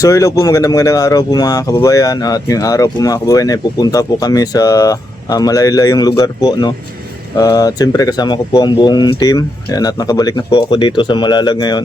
So hello po, magandang araw po mga kababayan. At yung araw po mga kababayan ay pupunta po kami sa malayo-layong lugar po, no. At siyempre kasama ko po ang buong team. Ayan, at nakabalik na po ako dito sa Malalag ngayon.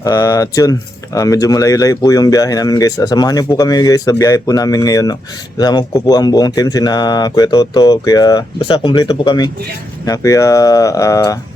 At yun, medyo malayo-layo po yung biyahe namin guys. Samahan niyo po kami guys sa biyahe po namin ngayon, no. Kasama ko po ang buong team, sina Kuya Toto, Kuya, basta kumpleto po kami. Na Kuya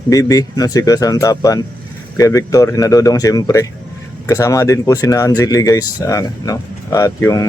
Bibi, no, si Kuya Santapan, Kuya Victor, sina Dodong siyempre. Kasama din po sina Angeli guys, no. At yung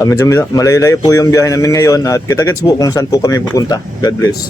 medyo malayo-layo po yung biyahe namin ngayon at kita-kits po kung saan po kami pupunta. God bless.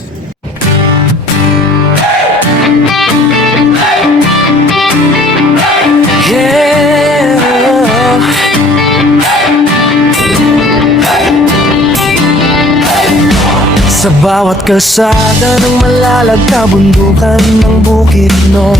Sa bawat kalsada ng Malalag, kabundukan ng bukid nun,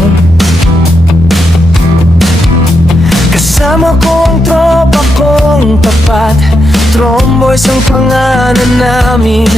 kasama ko ang tropa kong tapat. Tromboys ang pangalan namin,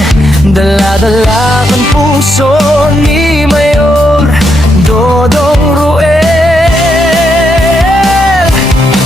dala-dala ang puso ni Mayor Dodong Ruel.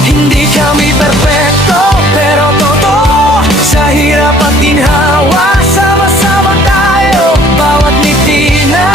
Hindi kami perfecto, pero totoo, sa hirap at ginhawa, sama-sama tayo. Bawat ngiti na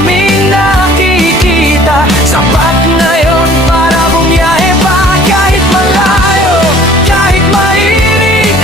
aming nakikita, sapat na yun para bumiyahe pa. Kahit malayo, kahit mainit,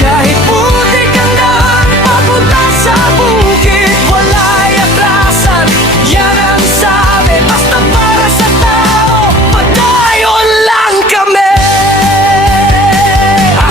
kahit putik ang daan papunta sa bukid, wala'y atrasan, yan ang sabi. Basta para sa tao, padayon lang kami.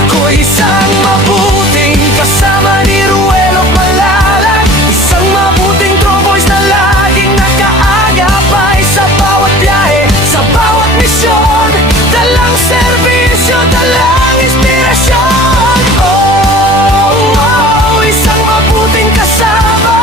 Ako isang mabuting kasama ni Ruel of Malalag, isang mabuting tromboys na laging nakaagapay sa bawat biyahe, sa bawat misyon. Dalang serbisyo, dalang inspirasyon. Oh, isang mabuting kasama,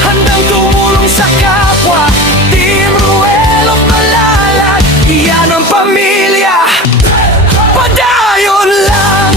handang tumulong sa kapwa. Team Ruel of Malalag, iyan ang pamilya, padayon lang.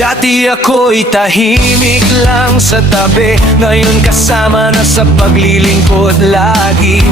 Dati ako'y tahimik lang sa tabi, ngayon kasama na sa paglilingkod lagi.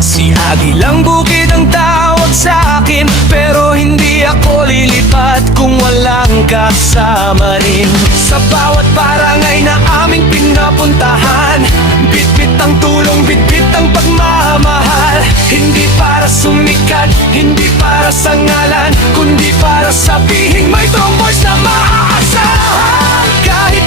Si Agilang Bukid ang tawag sa akin, pero hindi ako lilipat kung walang kasama rin. Sa bawat barangay na aming pinapuntahan, bitbit ang tulong, bitbit ang pagmamahal. Hindi para sumikat, hindi para sa ngalan, kundi para sabihin may tromboys na maaasahan. Kahit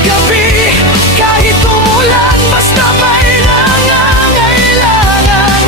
gabi, kahit umulan, basta may nangangailangan,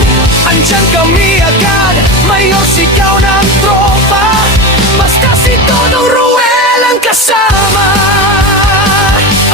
andyan kami agad. Mayor, sigaw ng tropa, basta si Dodong Ruel ang kasama.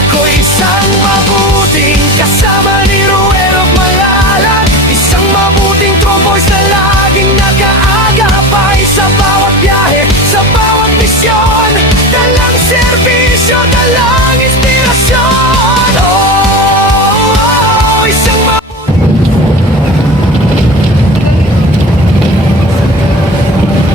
Ako isang mabuting kasama ni Ruel of Malalag, isang mabuting tromboys na laging nakaagapay sa bawat biyahe, sa bawat misyon. Dalang serbisyo, dalang inspirasyon. Oh, isang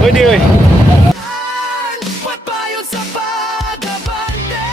Pwede oy. Pagpayon sa pag-abante.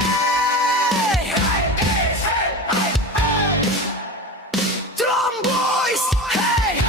Tromboys, hey!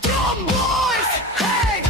Tromboys, hey!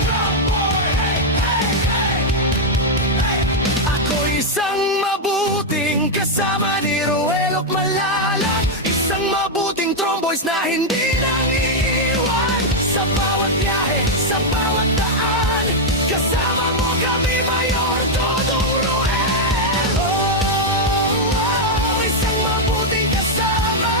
Ako isang mabuting kasama ni Ruel of Malalag, isang mabuting tromboys na hindi nang iiwan sa bawat biyahe, sa bawat daan. Kasama mo kami, Mayor Dodong Ruel. Oh, isang mabuting kasama,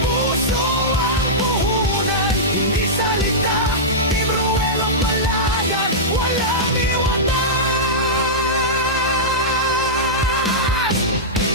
puso ang puhunan, hindi salita. Team Ruel of Malalag, walang iwanan.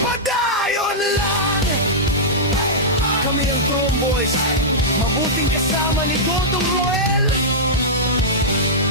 Padayon lang. Kami ang Tromboys, mabuting kasama ni Dodong Ruel.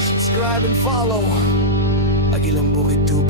Subscribe and follow. Agilang Bukid 2.0.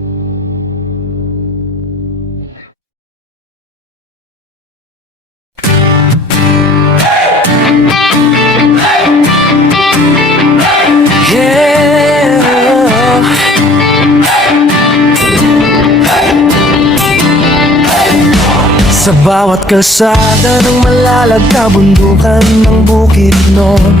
Sa bawat kalsada ng malalag kabundukan ng bukid noon,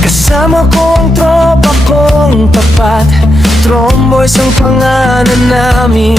kasama ko ang tropa kong tapat. Tromboys ang pangalan namin,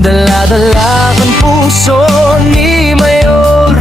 dala-dala ang puso ni Mayor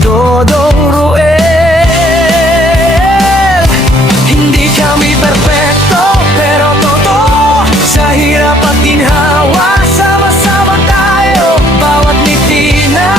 Dodong Ruel. Hindi kami perfecto pero totoo, sa hirap at ginhawa sama-sama tayo. Bawat ngiti na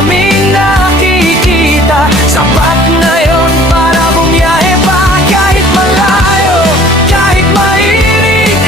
aming nakikita, sapat na yon para bumiyahe pa. Kahit malayo, kahit mainit,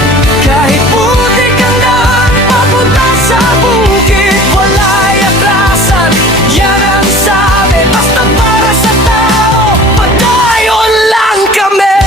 kahit putik ang daan papunta sa bukid, wala'y atrasan, yan ang sabi. Basta para sa tao, padayon lang kami.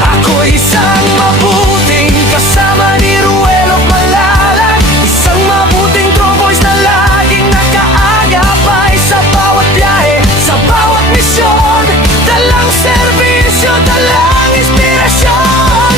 Ako'y isang mabuting kasama ni Ruelo Malalag, isang mabuting tromboys na laging nakaagapay sa bawat biyahe, sa bawat misyon. Dalang serbisyo, dalang inspirasyon.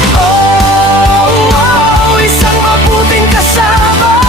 Isang mabuting kasama,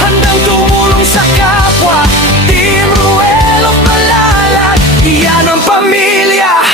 handang tumulong sa kapwa. Team Ruelo Malalag, iyan ang pamilya.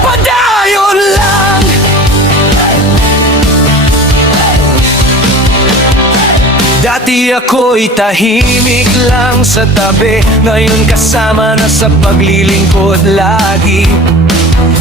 Padayon lang. Dati ako'y tahimik lang sa tabi, ngayon kasama na sa paglilingkod lagi.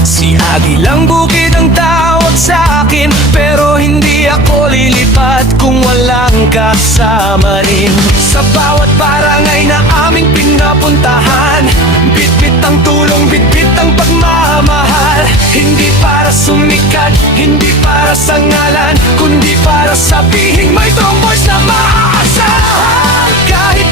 Si Agilang Bukid ang tawag sa akin, pero hindi ako lilipat kung walang kasama rin. Sa bawat barangay na aming pinapuntahan, bitbit ang tulong, bitbit ang pagmamahal. Hindi para sumikat, hindi para sa ngalan, kundi para sabihin may tromboys na maaasahan. Kahit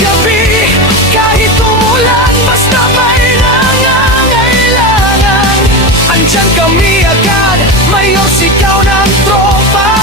gabi, kahit umulan, basta may nangangailangan, andyan kami agad. Mayor, sigaw ng tropa,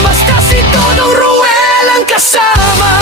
basta si Dodong Ruel ang kasama.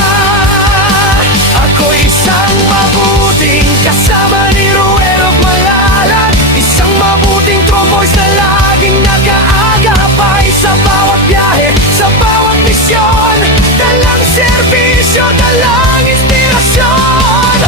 Ako'y isang mabuting kasama ni Ruel Malalag, isang mabuting tromboys na laging nag-aagapay sa bawat biyahe, sa bawat misyon. Dalang serbisyo, dalang inspirasyon.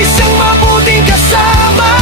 Isang mabuting kasama,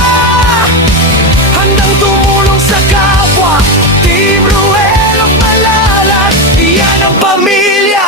handang tumulong sa kapwa. Team Ruel Malalag, iyan ang pamilya.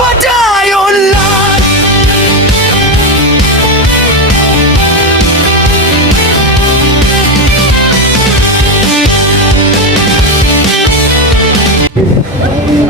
Padayon lang.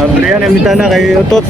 Adrian, emita na kay Utot.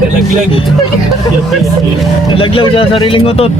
Nalaglag. Nalaglag sa sariling utot.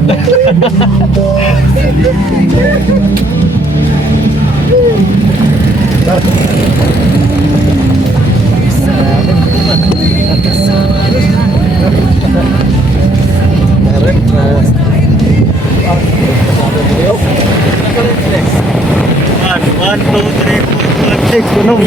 One, two, three, four, five, six, tunog.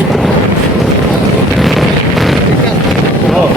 Oh.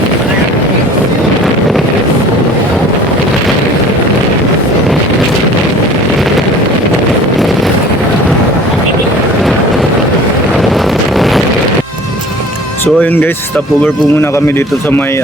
So ayun guys, stopover po muna kami dito sa may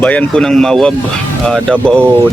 bayan po ng Mawab, Davao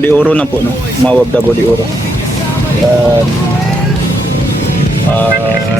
de Oro na po, no? Mawab, Davao de Oro.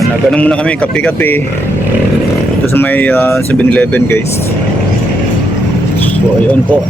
Nagano muna kami, kape-kape dito sa may 7-Eleven guys. So ayun po.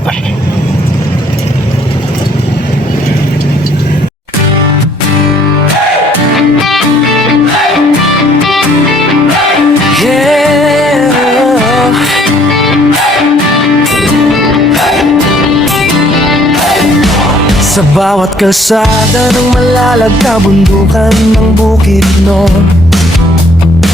Sa bawat kalsada ng malalag kabundukan ng bukid noon,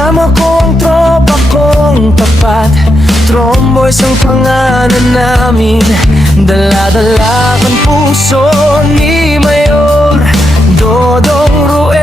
Kasama ko ang tropa kong tapat, Tromboys ang pangalan namin. Dala-dala ang puso ni Mayor Dodong Ruel.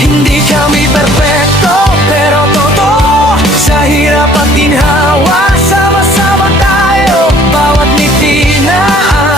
Hindi kami perpekto pero totoo, sa hirap at ginhawa sama-sama tayo. Bawat ngiti na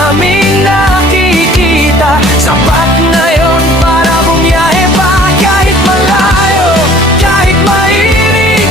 aming nakikita, sapat na yon para bumiyahe pa. Kahit malayo, kahit mainit,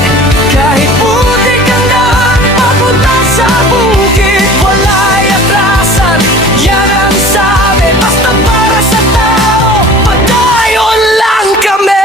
kahit putik ang daan papunta sa bukid, wala'y atrasan, yan ang sabi. Basta para sa tao, padayon lang kami.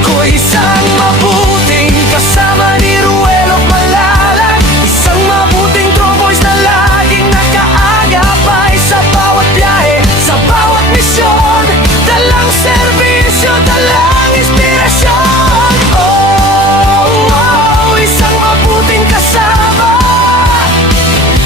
Ako isang mabuting kasama ni Ruel of Malalag, isang mabuting Tromboys na laging nakaagapay sa bawat biyahe, sa bawat misyon. Dalang serbisyo, dalang inspirasyon. Oh, oh, isang mabuting kasama,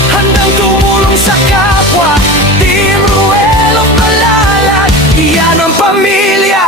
handang tumulong sa kapwa. Team Ruel of Malalag, iyan ang pamilya.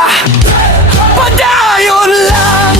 Padayon lang.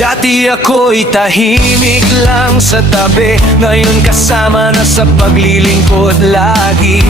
Dati ako'y tahimik lang sa tabi, ngayon kasama na sa paglilingkod lagi.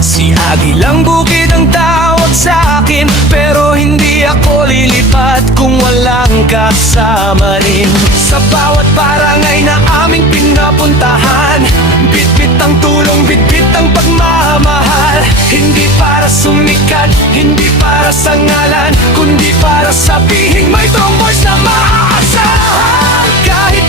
Si Agilang Bukid ang tawag sa akin, pero hindi ako lilipat kung walang kasama rin. Sa bawat barangay na aming pinapuntahan, bitbit ang tulong, bitbit ang pagmamahal. Hindi para sumikat, hindi para sa ngalan, kundi para sabihin may Tromboys na maaasahan. Kahit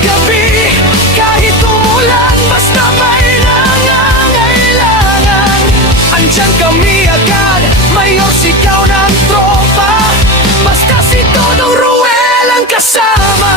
gabi, kahit umulan, basta may nangangailangan, andyan kami agad. Mayor, sigaw ng tropa, basta si Dodong Ruel ang kasama.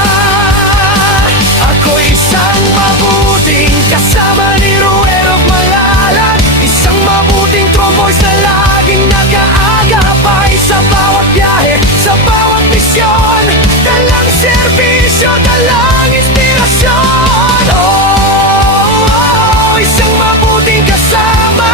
Ako isang mabuting kasama ni Ruel of Malalag, isang mabuting Tromboys na laging nakaagapay sa bawat biyahe, sa bawat misyon. Dalang serbisyo, dalang inspirasyon. Oh, oh, isang mabuting kasama,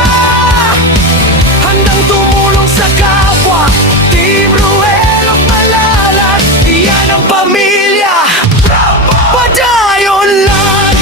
handang tumulong sa kapwa. Team Ruel of Malalag, iyan ang pamilya. Padayon lang.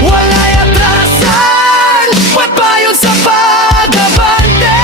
Wala'y atrasan, magbayon sa pag-abante.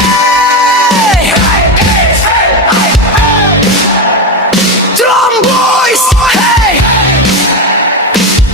Tromboys, hey!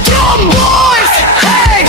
Tromboys, hey!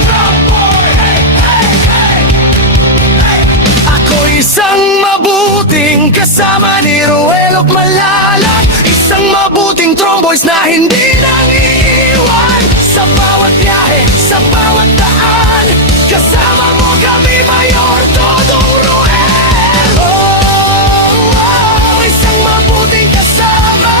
Ako isang mabuting kasama ni Ruel of Malalag, isang mabuting Tromboys na hindi nang iiwan. Sa bawat biyahe, sa bawat daan, kasama mo kami, Mayor Dodong Ruel. Oh, oh, isang mabuting kasama,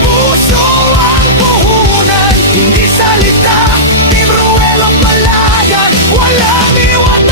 puso ang puhunan, hindi salita. Team Ruel of Malalag, walang iwanan.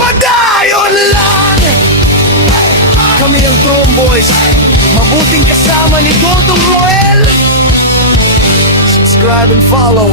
Padayon lang. Kami ang Tromboys, mabuting kasama ni Dodong Ruel. Subscribe and follow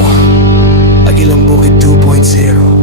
Agilang Bukid 2.0.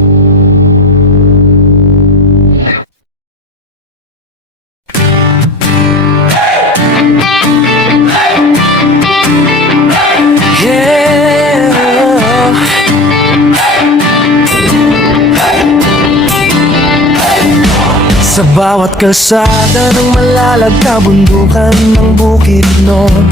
Sa bawat kalsada ng Malalag, kabundukan ng Bukidnon,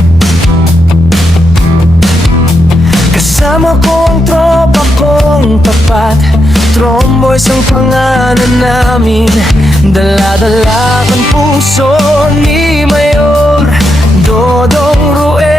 kasama ko ang tropa kong tapat, Tromboys ang pangalan namin. Dala-dala ang puso ni Mayor Dodong Ruel.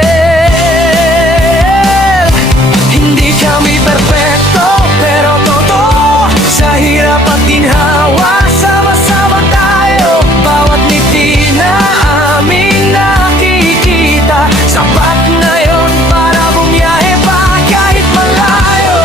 Hindi kami perpekto pero totoo, sa hirap at ginhawa sama-sama tayo. Bawat ngiti na aming nakikita, sapat na yon para bumiyahe pa. Kahit malayo,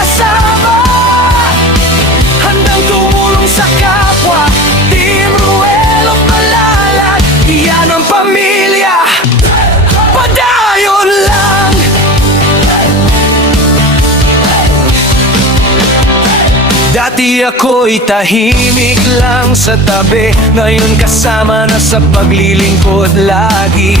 Dati ako'y tahimik lang sa tabi, ngayon kasama na sa paglilingkod lagi.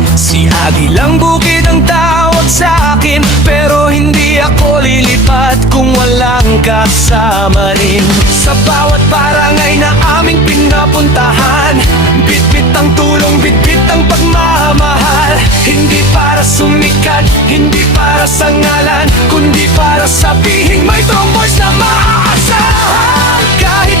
Si Agi lang bukid ang tawag sa akin, pero hindi ako lilipat kung walang kasama rin. Sa bawat barangay na aming pinapuntahan, bitbit ang tulong, bitbit ang pagmamahal. Hindi para sumikat, hindi para sa ngalan, kundi para sabihin may tromboys na maaasahan. Kahit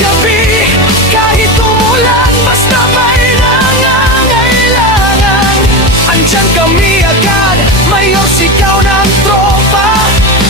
gabi, kahit umulan, basta may nangangailangan, andyan kami agad, mayor sigaw ng tropa,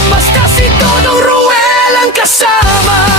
basta si Dodong Ruel ang kasama.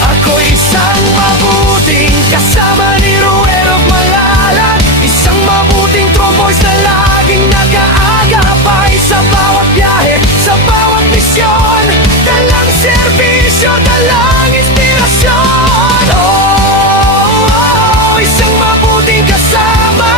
Ako isang mabuting kasama ni Ruel of Malalag, isang mabuting tromboys na laging nag-aagapay sa bawat biyahe, sa bawat misyon, dalang serbisyo, dalang inspirasyon. Oh, isang mabuting kasama,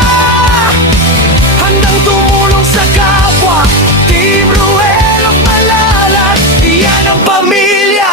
handang tumulong sa kapwa. Team Ruel of Malalag, iyan ang pamilya,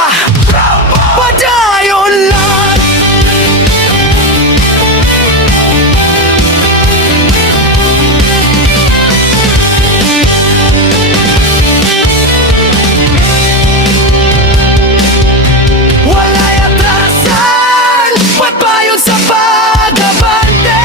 padayon lang. Wala'y atrasan, padayon sa pag-abante.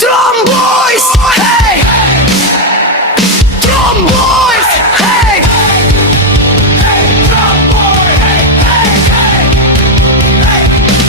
Tromboys, hey! Tromboys, hey!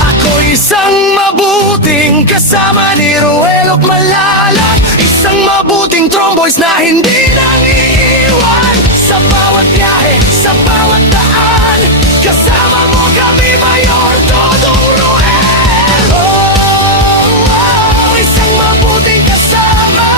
Ako isang mabuting kasama ni Ruel of Malalag, isang mabuting tromboys na hindi nang iiwan. Sa bawat biyahe, sa bawat daan, kasama mo kami, Mayor Dodong Ruel. Oh, isang mabuting kasama,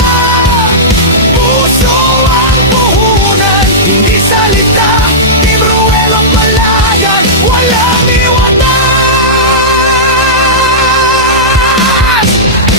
puso ang puhunan, hindi salita. Team Ruel of Malalag, walang iwanan,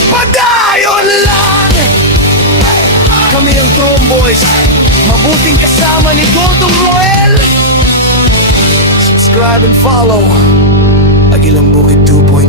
padayon lang. Kami ang Tromboys, mabuting kasama ni Dodong Ruel. Subscribe and follow Agilang Bukid 2.0.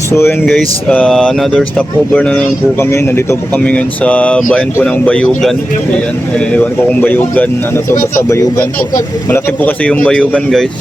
So yun guys, another stopover na naman po kami. Nandito po kami ngayon sa bayan po ng Bayugan. Ayan, ewan ko kung Bayugan, ano to, basta Bayugan po. Malaki po kasi yung Bayugan guys.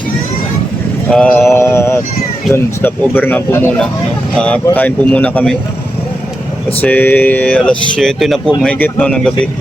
Dun, stopover nga po muna. No? Kain po muna kami. Kasi alas 7 na po mahigit no, ng gabi.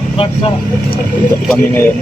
Dito po kami ngayon.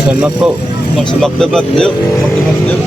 Salamat po. Magsamakdabat diyo. Magdabat diyo.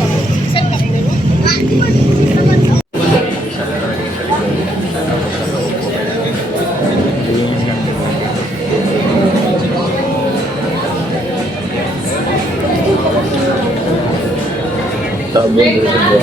Tabon dito sa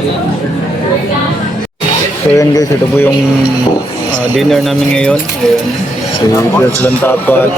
buwan. So yan guys, ito po yung dinner namin ngayon. Ayan. Si President Tapat,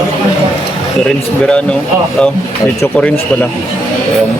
si Renz Verano, si Choco Renz pala. Ayan.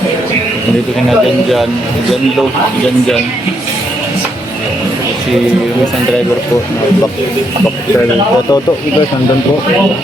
Dito rin natin dyan, Lo, dyan. Si isang driver po, back driver. Toto, guys, nandun po. Ayan.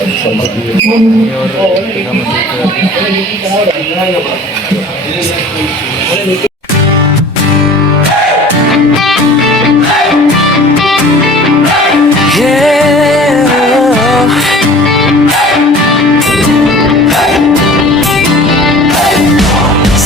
Kasama si Mayor, kasama si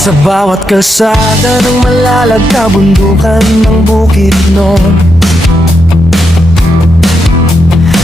Sa bawat kalsada ng Malalag, kabundukan ng Bukidnon,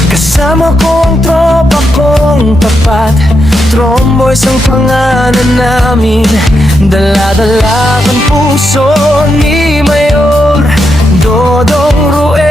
kasama ko ang tropa kong tapat. Tromboys ang pangalan namin, dala-dala ang puso ni Mayor Dodong Ruel.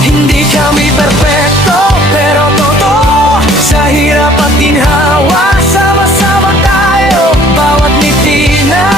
Hindi kami perfecto, pero totoo, sa hirap at ginhawa, sama-sama tayo. Bawat ngiti na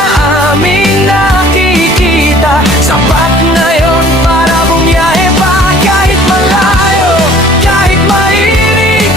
aming nakikita, sapat na yon para bumiyahe pa. Kahit malayo, kahit mainit,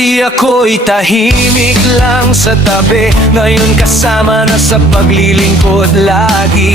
Dati ako'y tahimik lang sa tabi, ngayon kasama na sa paglilingkod lagi.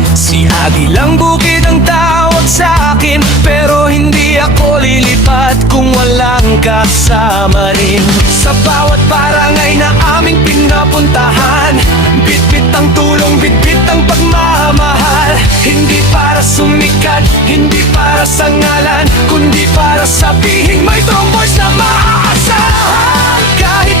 Si Agi lang bukid ang tawag sa akin, pero hindi ako lilipat kung walang kasama rin. Sa bawat barangay na aming pinapuntahan, bitbit ang tulong, bitbit ang pagmamahal. Hindi para sumikat, hindi para sa ngalan, kundi para sabihin may tromboys na maaasahan. Kahit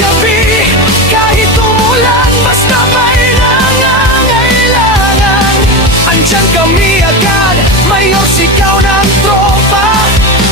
gabi, kahit umulan, basta may nangangailangan, andyan kami agad, mayor sigaw ng tropa.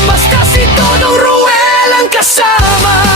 Basta si Dodong Ruel ang kasama.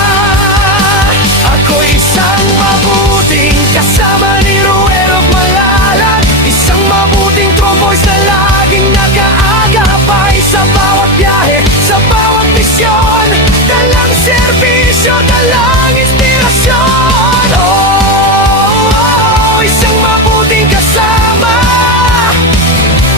Ako'y isang mabuting kasama ni Ruel of Malalag, isang mabuting tromboys na laging nag-aagapay sa bawat biyahe, sa bawat misyon. Dalang serbisyo, dalang inspirasyon. Oh, isang mabuting kasama,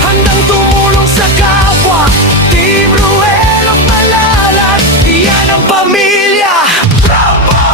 handang tumulong sa kapwa. Team Ruel of Malalag, iyan ang pamilya,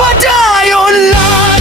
padayon lang.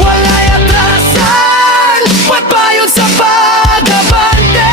Wala'y atrasan, pagbayon sa pag-abante.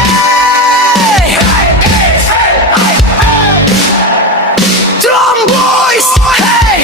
Tromboys, hey!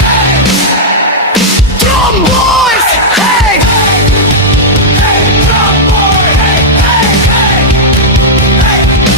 Tromboys, hey!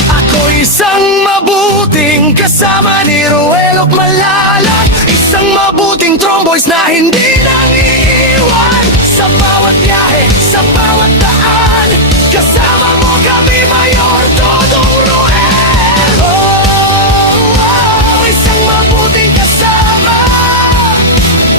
Ako isang mabuting kasama ni Ruel of Malalag, isang mabuting tromboys na hindi nang iiwan. Sa bawat biyahe, sa bawat daan, kasama mo kami, Mayor Dodong Ruel. Oh, isang mabuting kasama,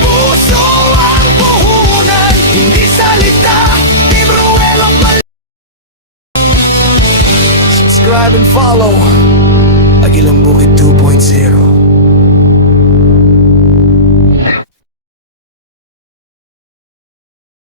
puso ang puhunan, hindi salita. Team Ruel of Malalag. Subscribe and follow.